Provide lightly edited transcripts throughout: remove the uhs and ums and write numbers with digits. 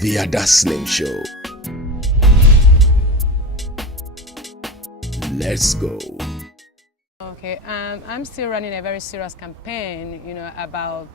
The Adaslin Show. Let's go. Okay, I'm still running a very serious campaign, about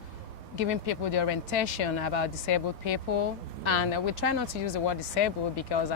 giving people the orientation about disabled people. And we try not to use the word disabled because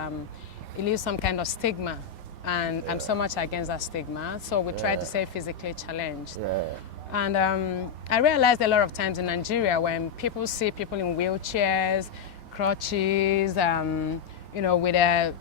it leaves some kind of stigma. And I'm so much against that stigma. So we try to say physically challenged. And I realized a lot of times in Nigeria when people see people in wheelchairs, crutches, with their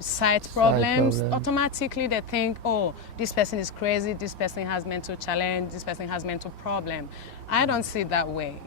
sight problems, automatically they think, oh, this person is crazy, this person has mental challenge, this person has mental problem. I don't see it that way.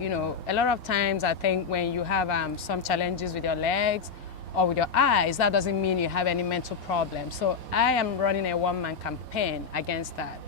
A lot of times I think when you have some challenges with your legs or with your eyes, that doesn't mean you have any mental problem. So I am running a one-man campaign against that.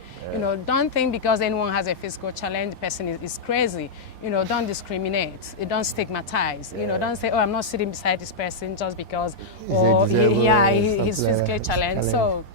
Don't think because anyone has a physical challenge, the person is crazy. Don't discriminate. Don't stigmatize. Don't say, oh, I'm not sitting beside this person just because he's physically challenged. So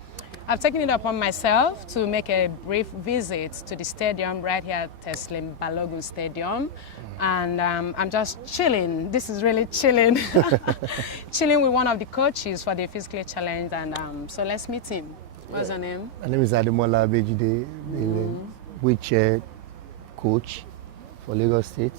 I've taken it upon myself to make a brief visit to the stadium right here at Teslim Balogun Stadium. And I'm just chilling. This is really chilling. Chilling with one of the coaches for the physically challenged. And so let's meet him. What's your name? My name is Ademola Abejide, the wheelchair coach for Lagos State.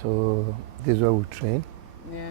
So this is where we train. Yeah.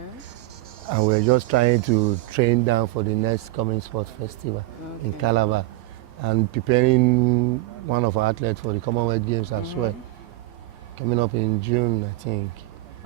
And we're just trying to train down for the next coming sports festival in Calabar and preparing one of our athletes for the Commonwealth Games as well. Coming up in June, I think.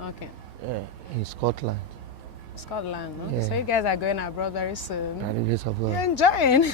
Okay. Yeah, in Scotland. Scotland, no? Yeah. So you guys are going abroad very soon. By the grace of God. You're enjoying.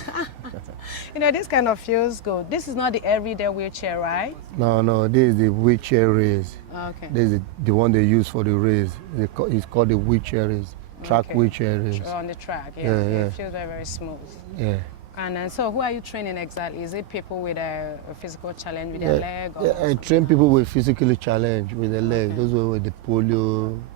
This kind of feels good. This is not the everyday wheelchair, right? No, this is the wheelchair race. Okay. This is the one they use for the race. It's called the wheelchair race, track wheelchair race. On the track, Yeah. It feels very, very smooth. Yeah. And so who are you training exactly? Is it people with a physical challenge with their leg? Or I train people with physically challenged with their leg. Those were with the polio,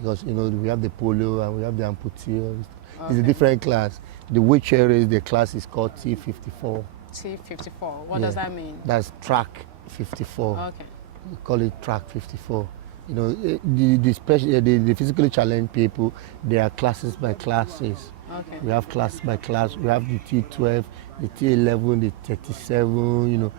because we have the polio and we have the amputee. It's a different class. The wheelchair race, the class is called T54. T54. What does that mean? That's track 54. Okay. We call it track 54. The physically challenged people, they are classes by classes. Okay. We have class by class. We have the T12, the T11, the 37,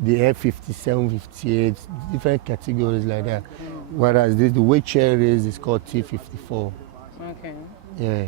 the F57, 58, different categories like that. Whereas the wheelchair race is called T54. Okay. Yeah.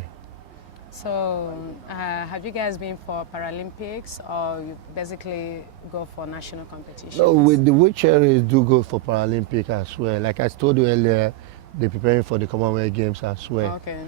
So have you guys been for Paralympics or you basically go for national competitions? No, with the wheelchair race do go for Paralympic as well. Like I told you earlier, they're preparing for the Commonwealth Games as well. Okay.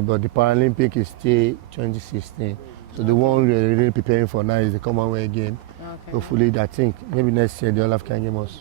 But the Paralympic is still 2016. So the one we're really preparing for now is the Commonwealth Game. Okay. Hopefully, I think maybe next year the All African Games also.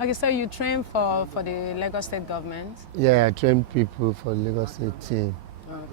Okay, so you train for the Lagos State government? Yeah, I train people for the Lagos State team Okay.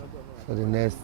for the next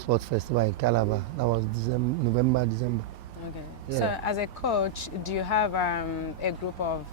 sports festival in Calabar. That was November, December. Okay. Yeah. So as a coach, do you have a group of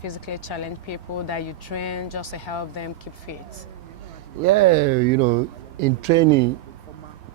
physically challenged people that you train just to help them keep fit? Yeah, in training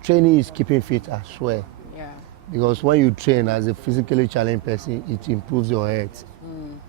is keeping fit as well. Yeah. Because when you train as a physically challenged person, it improves your health. You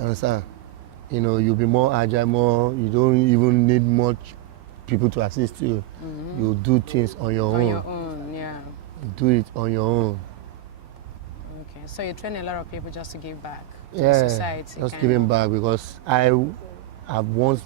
understand? You'll be more agile, you don't even need much people to assist you. You do things on your own. On your own, yeah. You do it on your own. Okay, so you train a lot of people just to give back to Yeah, society. just giving back because I have once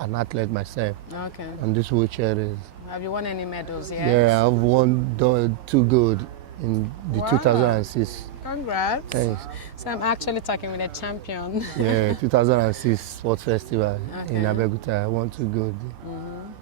an athlete myself. Okay. And this wheelchair race. Have you won any medals yet? Yeah, I've won 2 gold in the Wow. 2006. Congrats. Thanks. So I'm actually talking with a champion. Yeah, 2006 Sports Festival in Okay. Abeokuta. I won 2 gold.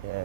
Yeah.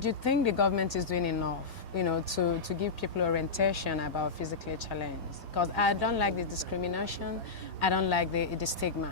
Do you think the government is doing enough, to give people orientation about physically challenged? Because I don't like the discrimination. I don't like the stigma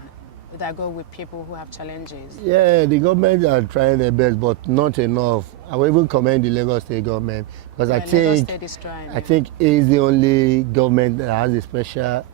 that go with people who have challenges. Yeah, the government are trying their best, but not enough. I will even commend the Lagos State government because Lagos State is trying, I think it's the only government that has a special,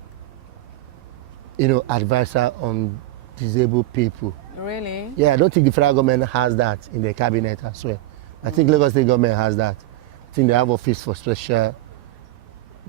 advisor on disabled people. Really? Yeah, I don't think the federal government has that in their cabinet as well. I think Lagos State government has that. I think they have office for special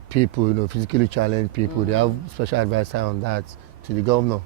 people, physically challenged people. They have special advisor on that to the governor.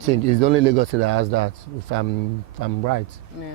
think it's the only Lagos that has that, if I'm right. Yeah.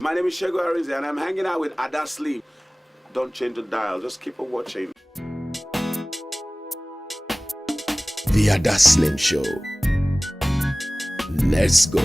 My name is Shego Arinze, and I'm hanging out with Ada Slim. Don't change the dial, just keep on watching. The Ada Slim Show. Let's go.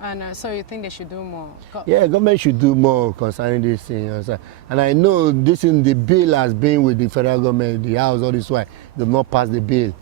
And so you think they should do more? Yeah, government should do more concerning this thing. You understand? And I know this in the bill has been with the federal government, the House, all this why they've not passed the bill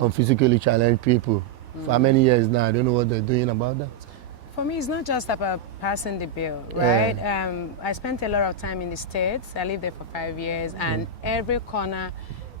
on physically challenged people. For how many years now? I don't know what they're doing about that. For me, it's not just about passing the bill, right? I spent a lot of time in the States. I lived there for 5 years, and every corner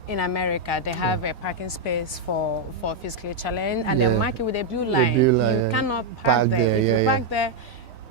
in America, they have a parking space for physically challenged, and they mark it with a blue line. You cannot park there. If you park there,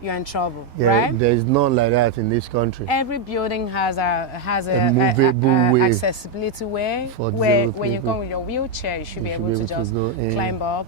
you're in trouble, right? There's none like that in this country. Every building has a movable way, accessibility way, where when you come with your wheelchair, you should be able to just climb up.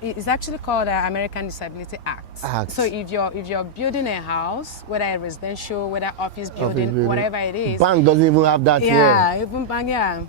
It's actually called the American Disability Act. So if you're building a house, whether a residential, whether office building, whatever it is, bank doesn't even have that here. Yeah, even bank,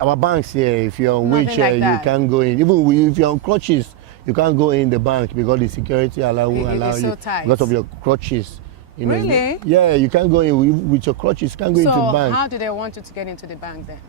Our banks here, if you're on wheelchair, like you can't go in. Even if you're on crutches, you can't go in the bank because the security won't allow you because of your crutches. You know, really? Yeah, you can't go in with your crutches. You can't go into the bank. So how do they want you to get into the bank then?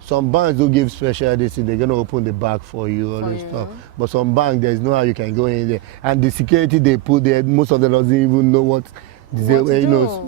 Some banks do give special this thing. They're going to open the back for you, all this stuff. But some banks, there's no how you can go in there. And the security they put there, most of them doesn't even know what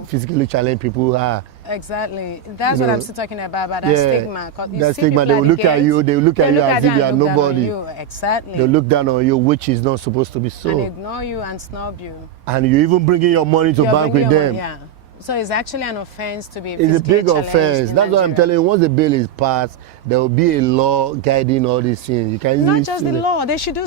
physically challenged people are. Exactly. That's what I'm still talking about that stigma. That stigma, they will look at you, as if you are nobody. Exactly. They look down on you, which is not supposed to be so. And ignore you and snub you. And you even bringing your money to bank with them. So it's actually an offense to be It's a big offense. That's what I'm telling you. Once the bill is passed, there will be a law guiding all these things. You can not just the law. They should do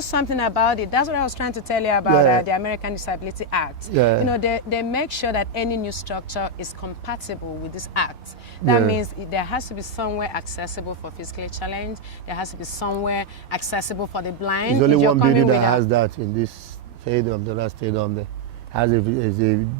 something about it. That's what I was trying to tell you about the American Disability Act. You know, they make sure that any new structure is compatible with this act. That means there has to be somewhere accessible for physically challenged. There has to be somewhere accessible for the blind. There's only one building that has that in this stadium. The last stadium there has a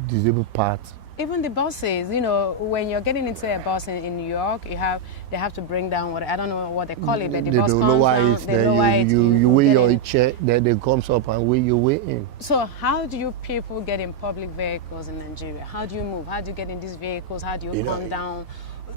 disabled part. Even the buses, you know, when you're getting into a bus in New York, they have to bring down I don't know what they call it, but the bus comes down, they lower it. You weigh your chair, then it comes up and weigh your weight in. So how do you people get in public vehicles in Nigeria? How do you move? How do you get in these vehicles? How do you come down?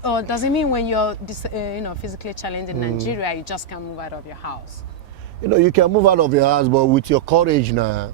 Or does it mean when you're physically challenged in Nigeria, you just can't move out of your house? You know, you can move out of your house, but with your courage now,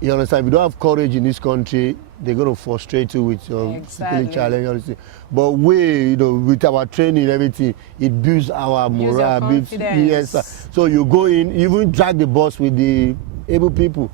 you understand, if you don't have courage in this country, they're going to frustrate you with your physically challenge. But with our training and everything, it builds our morale. Confidence. So you go in, you even drag the bus with the able people,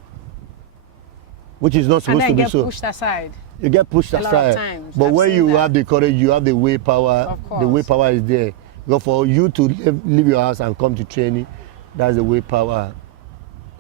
which is not supposed to be so. And then get pushed aside. You get pushed aside. A lot of times. But when you have the courage, you have the way power. Of course. The way power is there. Because for you to leave your house and come to training, that's the way power.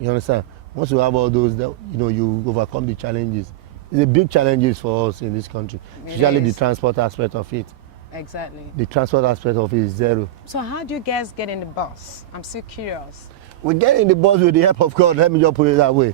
You understand? Once you have all those, you overcome the challenges. It's a big challenges for us in this country, especially the transport aspect of it. Exactly. The transport aspect of it is zero. So how do you guys get in the bus? I'm still curious. We get in the bus with the help of God. Let me just put it that way.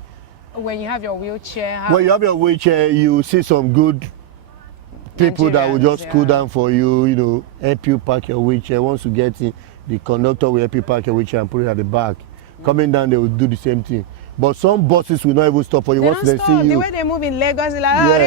When you have your wheelchair, when you have your wheelchair, you see some good people that will just cool down for you, help you park your wheelchair. Once you get in, the conductor will help you park your wheelchair and put it at the back. Coming down, they will do the same thing. But some buses will not even stop for you once they see you. The way they move in Lagos, like,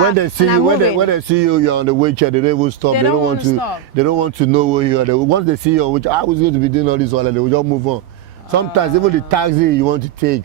when they see you, when they see you, you're on the wheelchair, they don't even stop. They don't want to know where you are. Once they see you, which I was going to be doing all this while, they will just move on. Sometimes even the taxi you want to take,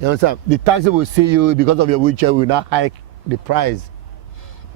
you understand? The taxi will see you because of your wheelchair will not hike the price.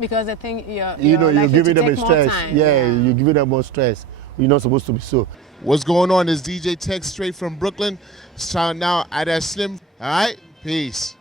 Because they think you're giving them a stress. You're giving them more stress. You're not supposed to be so. What's going on is DJ Tech straight from Brooklyn. Shouting out Ada Slim. All right, peace.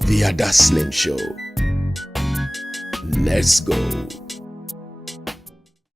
The Ada Slim Show. Let's go.